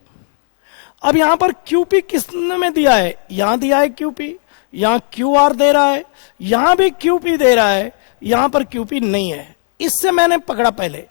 अब यहां पर क्यूपी किसने में दिया है, यहां दिया है क्यूपी, यहां क्यू आर दे रहा है, यहां भी क्यूपी दे रहा है, यहां पर क्यूपी नहीं है। इससे मैंने पकड़ा पहले।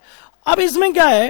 अब इसमें क्या है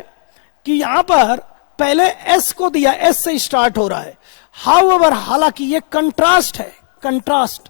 कि यहां पर पहले एस को दिया, एस से स्टार्ट हो रहा है। हाउएवर, हालांकि ये कंट्रास्ट है, कंट्रास्ट।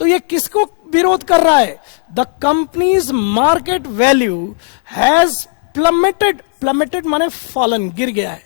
तो ये किसको विरोध कर रहा है, the company's market value has plummeted, plummeted माने फॉलन, गिर गया है,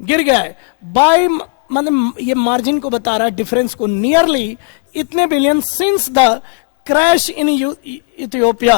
गिर गया है, बाय, मतलब ये मार्जिन को बता रहा है, डिफरेंस को, नियरली इतने billion since the crash in Ethiopia.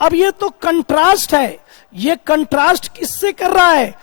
अब ये तो कंट्रास्ट है, ये कंट्रास्ट किससे कर रहा है,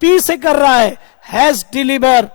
पी से कर रहा है। हैज डिलीवर,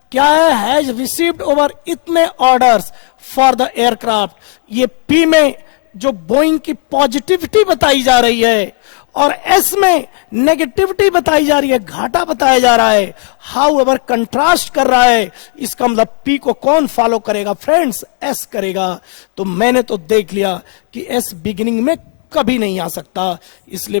क्या है, हैज रिसीव्ड ओवर इतने ऑर्डर्स फॉर द एयरक्राफ्ट। ये पी में जो बोइंग की पॉजिटिविटी बताई जा रही है, और एस में नेगेटिविटी बताई जा रही है, घाटा बताया जा रहा है। हाउ एवर कंट्रास्ट कर रहा है, इसका मतलब पी को कौन फॉलो करेगा फ्रेंड्स, एस करेगा। तो मैंने तो देख लिया कि एस बिगिनिंग में कभी नहीं आ सकता, इसलिए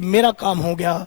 मेरा काम हो गया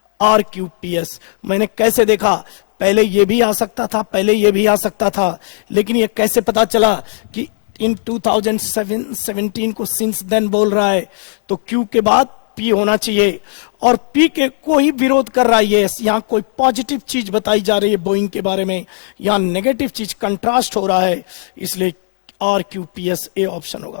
आर क्यू पी एस। मैंने कैसे देखा, पहले ये भी आ सकता था, पहले ये भी आ सकता था, लेकिन ये कैसे पता चला कि इन 2017 को सिंस देन बोल रहा है, तो क्यू के बाद पी होना चाहिए, और पी के को ही विरोध कर रहा है ये। यहां कोई पॉजिटिव चीज बताई जा रही है बोइंग के बारे में, यहां नेगेटिव चीज कंट्रास्ट हो रहा है, इसलिए R Q P S A option होगा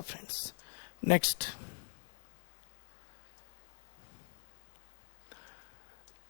friends. Next,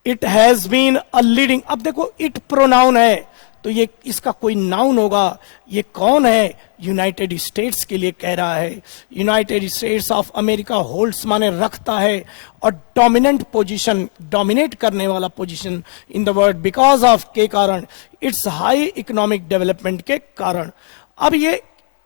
it has been a leading, अब देखो इट प्रोनाउन है, तो ये इसका कोई नाउन होगा। ये कौन है, यूनाइटेड स्टेट्स के लिए कह रहा है। United States of America holds माने रखता है, और डोमिनेंट पोजीशन, डोमिनेट करने वाला position in the world, because of के कारण, इट्स हाई इकोनॉमिक डेवलपमेंट के कारण। अब ये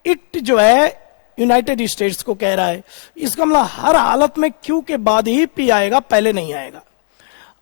इट जो है यूनाइटेड स्टेट्स को कह रहा है, इसका मतलब हर हालत में क्यू के बाद ही पी आएगा, पहले नहीं आएगा।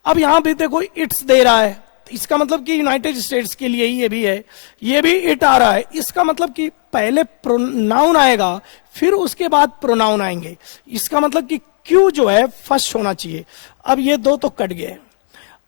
अब यहां भी देखो इट्स दे रहा है, इसका मतलब कि यूनाइटेड स्टेट्स के लिए ही ये भी है, ये भी इट आ रहा है, इसका मतलब कि पहले प्रोनाउन आएगा, फिर उसके बाद प्रोनाउन आएंगे। इसका मतलब कि क्यू जो है फर्स्ट होना चाहिए। अब ये दो तो कट गए,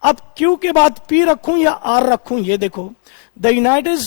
अब क्यू के बाद पी रखूं या आर रखूं, ये देखो। The United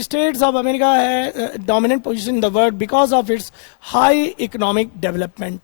States of America है dominant position in the world because of its high economic development.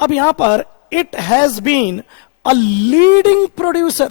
अब यहां पर it has been a leading producer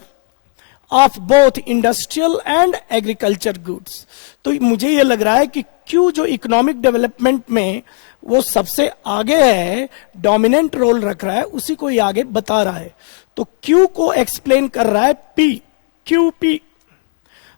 of both industrial and agriculture goods. तो मुझे यह लग रहा है कि क्यू जो इकोनॉमिक डेवलपमेंट में वो सबसे आगे है, डोमिनेंट रोल रख रहा है, उसी को ये आगे बता रहा है। तो क्यू को एक्सप्लेन कर रहा है पी, क्यू पी,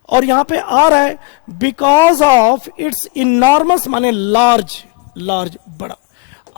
और यहां पे आ रहा है बिकॉज ऑफ इट्स इनॉर्मस माने लार्ज, लार्ज बड़ा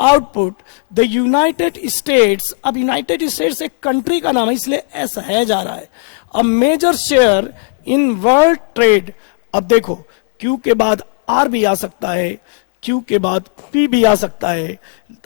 आउटपुट द यूनाइटेड स्टेट्स। अब यूनाइटेड स्टेट्स एक कंट्री का नाम है, इसलिए एस है जा रहा है। A major share in world trade, अब देखो क्यू के बाद आर भी आ सकता है, क्यू के बाद पी भी आ सकता है।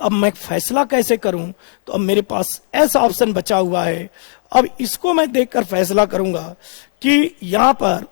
अब मैं फैसला कैसे करूं? तो अब मेरे पास ऐसा ऑप्शन बचा हुआ है, अब इसको मैं देखकर फैसला करूंगा कि यहां पर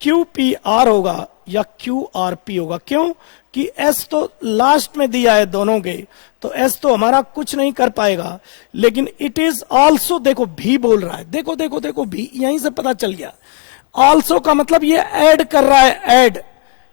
क्यू पी आर होगा या क्यू आर पी होगा। क्यों कि एस तो लास्ट में दिया है दोनों के, तो एस तो हमारा कुछ नहीं कर पाएगा, लेकिन इट इज ऑल्सो, देखो भी बोल रहा है, देखो देखो देखो भी, यहीं से पता चल गया। ऑल्सो का मतलब ये ऐड कर रहा है, ऐड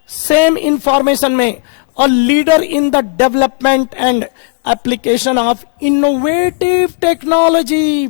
सेम इंफॉर्मेशन में, a leader in the development and application of innovative technology.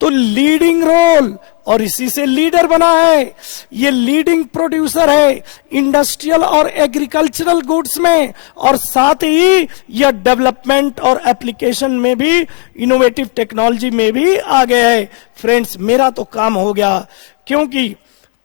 तो लीडिंग रोल, और इसी से लीडर बना है। ये लीडिंग प्रोड्यूसर है इंडस्ट्रियल और एग्रीकल्चरल गुड्स में, और साथ ही यह डेवलपमेंट और एप्लीकेशन में भी, इनोवेटिव टेक्नोलॉजी में भी आगे है। फ्रेंड्स मेरा तो काम हो गया, क्योंकि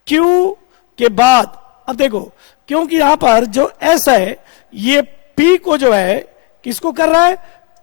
क्यू के बाद, अब देखो क्योंकि यहां पर जो एस है ये पी को जो है किसको कर रहा है,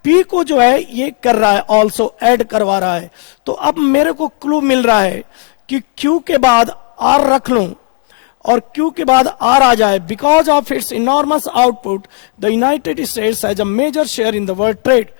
पी को जो है ये कर रहा है, ऑल्सो ऐड करवा रहा है। तो अब मेरे को क्लू मिल रहा है कि क्यू के बाद आर रख लूं और क्यू के बाद आर आ जाए। Because of its enormous output the United States has a major share in the world trade.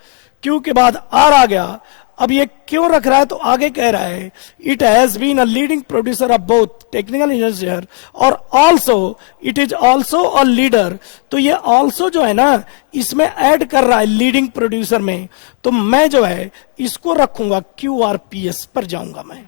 Q के बाद आर आ गया। अब ये क्यों रख रहा है, तो आगे कह रहा है it has been a leading producer of both technical engineer और also it is also a leader. तो ये ऑल्सो जो है ना इसमें ऐड कर रहा है लीडिंग प्रोड्यूसर में, तो मैं जो है इसको रखूंगा क्यू आर पी एस पर जाऊंगा, मैं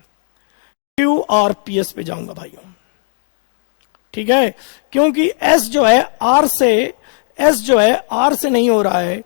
क्यू आर पी एस पे जाऊंगा भाइयों, ठीक है। क्योंकि एस जो है आर से, एस जो है आर से नहीं हो रहा है।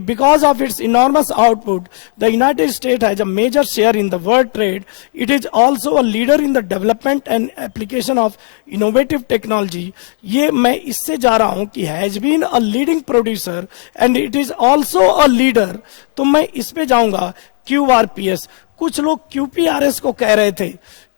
Because of its enormous output, the United States has a major share in the world trade. It is also a leader in the development and application of innovative technology. ये मैं इससे जा रहा हूं कि has been a leading producer and it is also a leader. तो मैं इस पे जाऊंगा QRPS। कुछ लोग QPRS को कह रहे थे,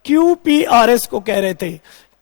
QPRS को कह रहे थे,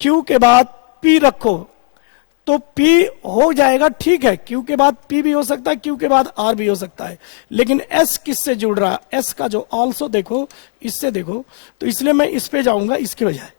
Q के बाद P रखो तो P हो जाएगा, ठीक है। Q के बाद P भी हो सकता है, Q के बाद R भी हो सकता है, लेकिन S किससे जुड़ रहा है, S का जो ऑल्सो देखो, इससे देखो, तो इसलिए मैं इस पे जाऊंगा इसके बजाय।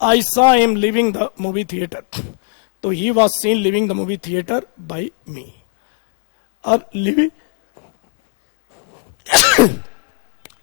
I saw him leaving the movie theater, तो he was seen leaving the movie theater by me। अब लिविंग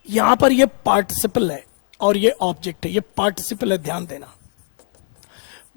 यहां पर ये पार्टिसिपल है और ये ऑब्जेक्ट है, ये पार्टिसिपल है, ध्यान देना।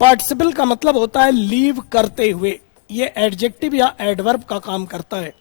पार्टिसिपल का मतलब होता है लीव करते हुए, ये एडजेक्टिव या एडवर्ब का काम करता है,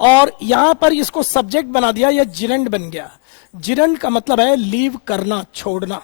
और यहां पर इसको सब्जेक्ट बना दिया, ये जिरंड बन गया। जिरंड का मतलब है लीव करना, छोड़ना।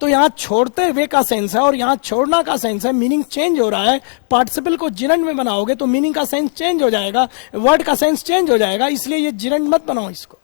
तो यहां छोड़ते हुए का सेंस है और यहां छोड़ना का सेंस है, मीनिंग चेंज हो रहा है। पार्टिसिपल को जिरंड में बनाओगे तो मीनिंग का सेंस चेंज हो जाएगा, वर्ड का सेंस चेंज हो जाएगा, इसलिए ये जिरंड मत बनाओ इसको।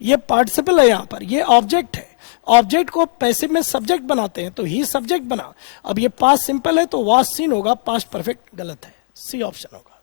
ये पार्टिसिपल है, यहां पर ये ऑब्जेक्ट है। ऑब्जेक्ट को पैसिव में सब्जेक्ट बनाते हैं, तो ही सब्जेक्ट बना। अब ये पास्ट सिंपल है तो वाज सीन होगा, पास्ट परफेक्ट गलत है, सी ऑप्शन होगा।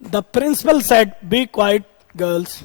The principal said be quiet girls,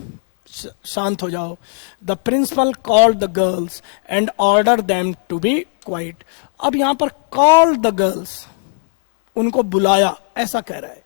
शांत हो जाओ। The principal called the girls and order them to be quiet. अब यहां पर कॉल्ड द गर्ल्स, उनको बुलाया, ऐसा कह रहा है।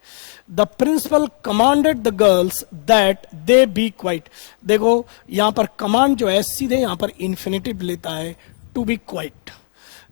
The principal commanded the girls that they be quiet. देखो यहां पर कमांड जो है सीधे यहां पर इंफिनिटिव लेता है, to be quiet.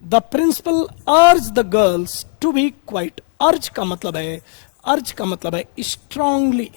The principal urge the girls to be quiet. Urge का मतलब है, अर्ज का मतलब है स्ट्रांगली,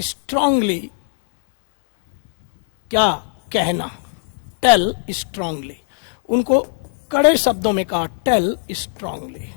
स्ट्रांगली क्या कहना, टेल स्ट्रांगली। उनको कड़े शब्दों में कहा, टेल स्ट्रांगली,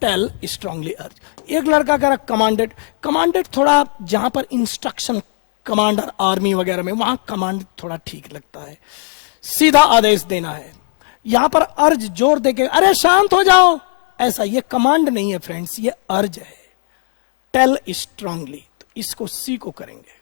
टेल स्ट्रांगली अर्ज। एक लड़का कह रहा कमांडेड। कमांडेड थोड़ा जहां पर इंस्ट्रक्शन, कमांडर आर्मी वगैरह में, वहां कमांड थोड़ा ठीक लगता है, सीधा आदेश देना है। यहां पर अर्ज जोर देके, अरे शांत हो जाओ, ऐसा, ये कमांड नहीं है फ्रेंड्स, ये अर्ज है, टेल स्ट्रांगली। इसको सी को करेंगे।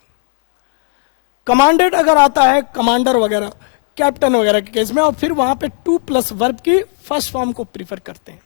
कमांडेड अगर आता है कमांडर वगैरह, कैप्टन वगैरह के केस में, और फिर वहां पे टू प्लस वर्ब की फर्स्ट फॉर्म को प्रीफर करते हैं।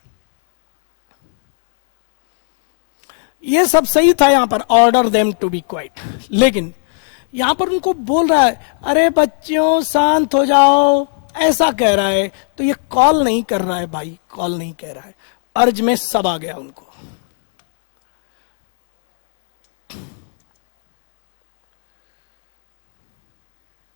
ये सब सही था यहां पर, order them to be quiet, लेकिन यहां पर उनको बोल रहा है अरे बच्चियों शांत हो जाओ, ऐसा कह रहा है, तो ये कॉल नहीं कर रहा है भाई, कॉल नहीं कह रहा है, अर्ज में सब आ गया उनको।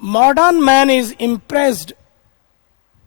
Modern man is impressed,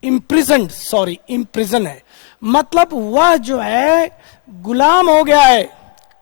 imprison है, मतलब वह जो है गुलाम हो गया है,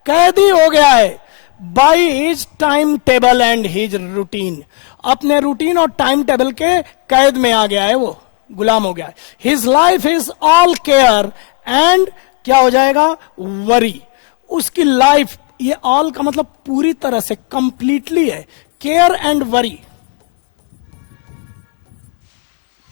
कैदी हो गया है, by his time table and his routine, अपने रूटीन और टाइम टेबल के कैद में आ गया है, वो गुलाम हो गया है। His life is all care and क्या हो जाएगा, वरी। उसकी लाइफ, ये ऑल का मतलब पूरी तरह से, कंप्लीटली है, केयर एंड वरी।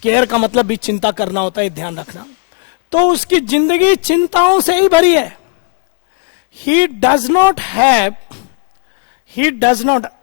केयर का मतलब भी चिंता करना होता है, ध्यान रखना। तो उसकी जिंदगी चिंताओं से ही भरी है। ही डज नॉट,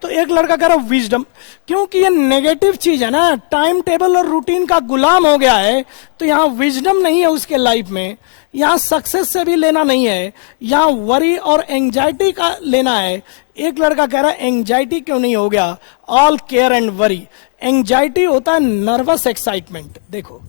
तो एक लड़का कह रहा विजडम, क्योंकि ये नेगेटिव चीज है ना, टाइम टेबल और रूटीन का गुलाम हो गया है, तो यहां विजडम नहीं है उसके लाइफ में, यहां सक्सेस से भी लेना नहीं है, यहां वरी और एंजाइटी का लेना है। एक लड़का कह रहा है एंजाइटी क्यों नहीं हो गया, all care and worry. Anxiety होता है नर्वस एक्साइटमेंट, देखो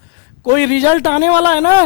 कोई रिजल्ट आने वाला है ना,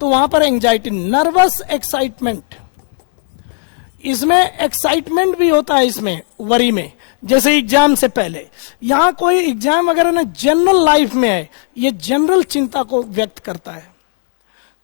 तो वहां पर एंजाइटी, नर्वस एक्साइटमेंट। इसमें एक्साइटमेंट भी होता है, इसमें वरी में, जैसे एग्जाम से पहले। यहां कोई एग्जाम वगैरह ना, जनरल लाइफ में है, ये जनरल चिंता को व्यक्त करता है,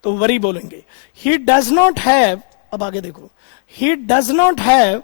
तो वरी बोलेंगे। ही डज नॉट हैव, अब आगे देखो, ही डज नॉट हैव,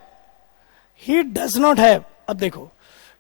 अब देखो,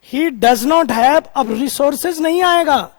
ही डज नॉट हैव, अब रिसोर्सेज नहीं आएगा।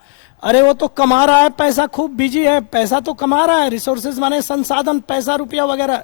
अरे वो तो कमा रहा है पैसा, खूब बिजी है, पैसा तो कमा रहा है, रिसोर्सेज माने संसाधन, पैसा रुपया वगैरह,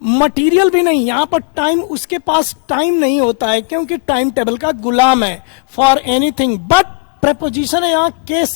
मटेरियल भी नहीं। यहां पर टाइम, उसके पास टाइम नहीं होता है, क्योंकि टाइम टेबल का गुलाम है, फॉर एनीथिंग बट, प्रेपोजिशन है यहां के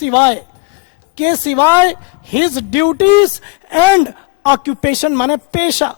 सिवाय, हिज ड्यूटीज एंड ऑक्यूपेशन माने पेशा,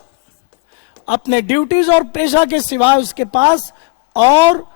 अपने ड्यूटीज और पेशा के सिवाय उसके पास और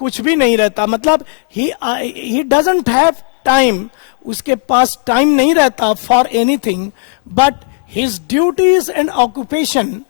कुछ भी नहीं रहता। मतलब ही डजंट हैव टाइम, उसके पास टाइम नहीं रहता for anything but his duties and occupation.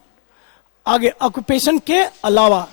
आगे, ऑक्यूपेशन के अलावा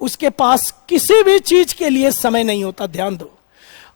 उसके पास किसी भी चीज के लिए समय नहीं होता। ध्यान दो,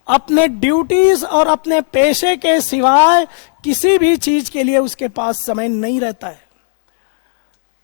अपने ड्यूटीज और अपने पेशे के सिवाय किसी भी चीज के लिए उसके पास समय नहीं रहता है।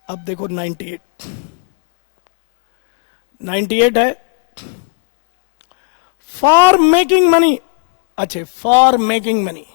अब देखो 98 है, फॉर मेकिंग मनी। अच्छा, फॉर मेकिंग मनी,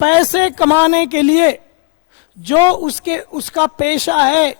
पैसे कमाने के लिए जो उसका पेशा है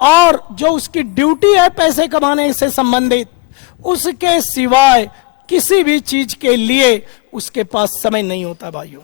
और जो उसकी ड्यूटी है पैसे कमाने से संबंधित, उसके सिवाय किसी भी चीज के लिए उसके पास समय नहीं होता भाइयों।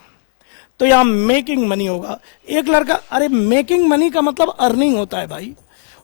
तो यहां मेकिंग मनी होगा। एक लड़का, अरे मेकिंग मनी का मतलब अर्निंग होता है भाई,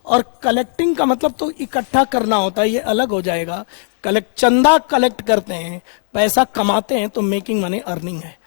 और कलेक्टिंग का मतलब तो इकट्ठा करना होता है, ये अलग हो जाएगा। चंदा कलेक्ट करते हैं, पैसा कमाते हैं, तो मेकिंग मनी अर्निंग है।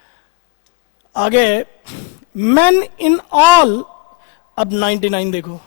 आगे, men in all, अब 99 देखो,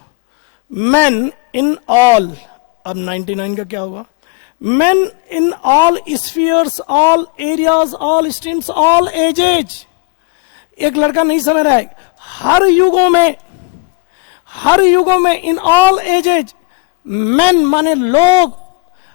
men in all, अब 99 का क्या होगा, men in all spheres, all areas, all streams, all ages। एक लड़का नहीं समझ रहा है, हर युगों में इन ऑल एजेज, men माने लोग,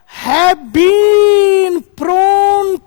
have been prone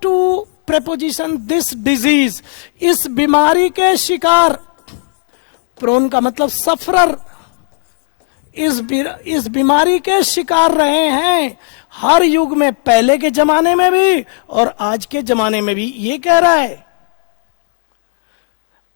to preposition this disease, इस बीमारी के शिकार, प्रोन का मतलब सफरर, इस बीमारी के शिकार रहे हैं हर युग में, पहले के जमाने में भी और आज के जमाने में भी, ये कह रहा है।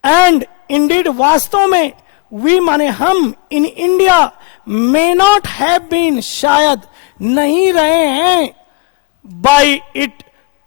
एंड इंडीड, वास्तव में, वी माने हम, in India, may not have been, शायद नहीं रहे हैं, by it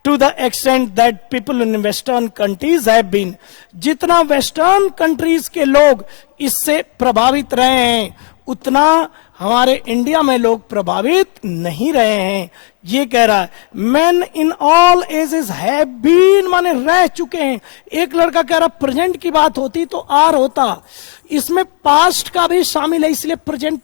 to the extent that people in western countries have been, जितना वेस्टर्न कंट्रीज के लोग इससे प्रभावित रहे हैं, उतना हमारे इंडिया में लोग प्रभावित नहीं रहे हैं। ये कह रहा है men in all ages have been माने रह चुके हैं। एक लड़का कह रहा प्रेजेंट की बात होती तो आर होता, इसमें पास्ट का भी शामिल है इसलिए प्रेजेंट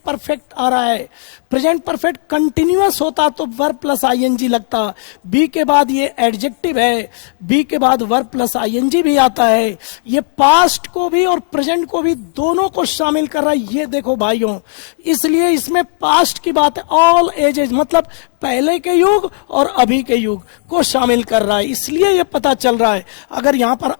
परफेक्ट आ रहा है। प्रेजेंट परफेक्ट कंटिन्यूअस होता तो वर्ब प्लस आईएनजी लगता। बी के बाद ये एडजेक्टिव है, बी के बाद वर्ब प्लस आईएनजी भी आता है। ये पास्ट को भी और प्रेजेंट को भी दोनों को शामिल कर रहा है। ये देखो भाइयों, इसलिए इसमें पास्ट की बात है, ऑल एजेस मतलब पहले के युग और अभी के युग को शामिल कर रहा है। इसलिए ये पता चल रहा है अगर यहां पर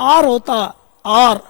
आर होता आर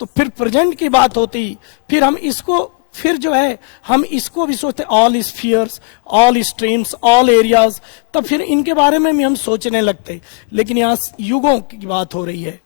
तो फिर प्रेजेंट की बात होती, फिर हम इसको फिर जो है हम इसको भी सोचते all spheres, all streams, all areas, तब फिर इनके बारे में भी हम सोचने लगते। लेकिन यहां युगों की बात हो रही है।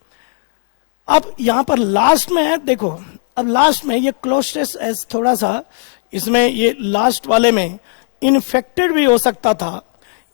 अब यहां पर लास्ट में है, देखो अब लास्ट में ये क्लोजेस्ट एज थोड़ा सा इसमें ये लास्ट वाले में इन्फेक्टेड भी हो सकता था,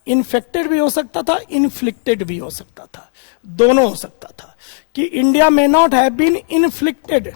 इन्फेक्टेड भी हो सकता था, इन्फ्लिक्टेड भी हो सकता था, दोनों हो सकता था कि इंडिया में नॉट हैव बीन इन्फ्लिक्टेड,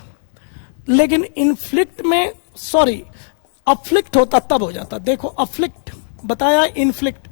लेकिन इन्फ्लिक्ट में सॉरी अफ्लिक्ट होता तब हो जाता। देखो अफ्लिक्ट बताया, इन्फ्लिक्ट,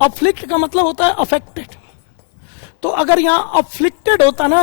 अफ्लिक्ट का मतलब होता है अफेक्टेड। तो अगर यहां अफ्लिक्टेड होता ना,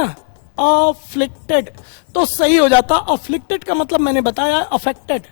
अफ्लिक्टेड तो सही हो जाता। अफ्लिक्टेड का मतलब मैंने बताया अफेक्टेड,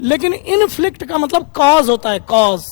लेकिन इन्फ्लिक्ट का मतलब कॉज होता है, कॉज।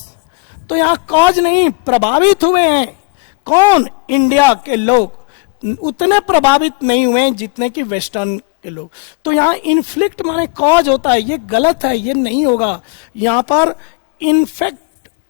तो यहां कॉज नहीं, प्रभावित हुए हैं। कौन? इंडिया के लोग उतने प्रभावित नहीं हुए हैं जितने कि वेस्टर्न के लोग। तो यहां इन्फ्लिक्ट माने कॉज होता है, ये गलत है, ये नहीं होगा। यहां पर इनफेक्ट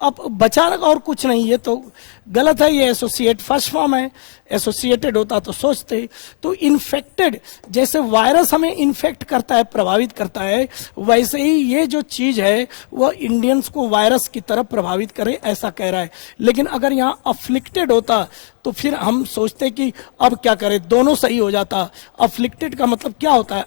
अब बचा और कुछ नहीं, ये तो गलत है। ये एसोसिएट फर्स्ट फॉर्म है, एसोसिएटेड होता तो सोचते। तो इन्फेक्टेड जैसे वायरस हमें इन्फेक्ट करता है, प्रभावित करता है, वैसे ही ये जो चीज है वह इंडियंस को वायरस की तरफ प्रभावित करे, ऐसा कह रहा है। लेकिन अगर यहाँ अफ्लिक्टेड होता तो फिर हम सोचते कि अब क्या करें, दोनों सही हो जाता। अफ्लिक्टेड का मतलब क्या होता है?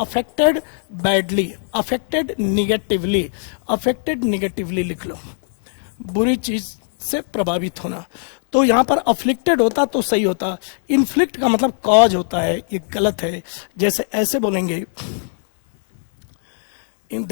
Affected badly, affected negatively, affected negatively लिख लो, बुरी चीज से प्रभावित होना। तो यहां पर अफ्लिक्टेड होता तो सही होता। इन्फ्लिक्ट का मतलब कॉज होता है, ये गलत है। जैसे ऐसे बोलेंगे,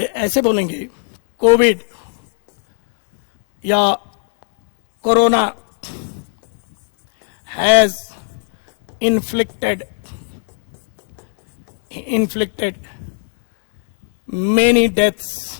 ऐसे बोलेंगे कोविड या corona has inflicted many deaths.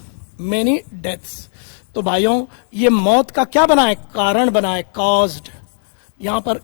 तो भाइयों ये मौत का क्या बना है? कारण बना है, कॉज्ड। यहां पर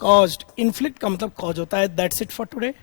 कॉज्ड, इन्फ्लिक्ट का मतलब कॉज होता है। That's it for today.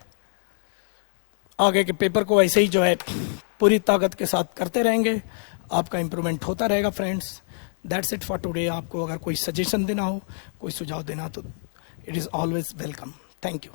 आगे के पेपर को ऐसे ही जो है पूरी ताकत के साथ करते रहेंगे, आपका इंप्रूवमेंट होता रहेगा friends. That's it for today. आपको अगर कोई सजेशन देना हो, कोई सुझाव देना हो तो it is always welcome. Thank you.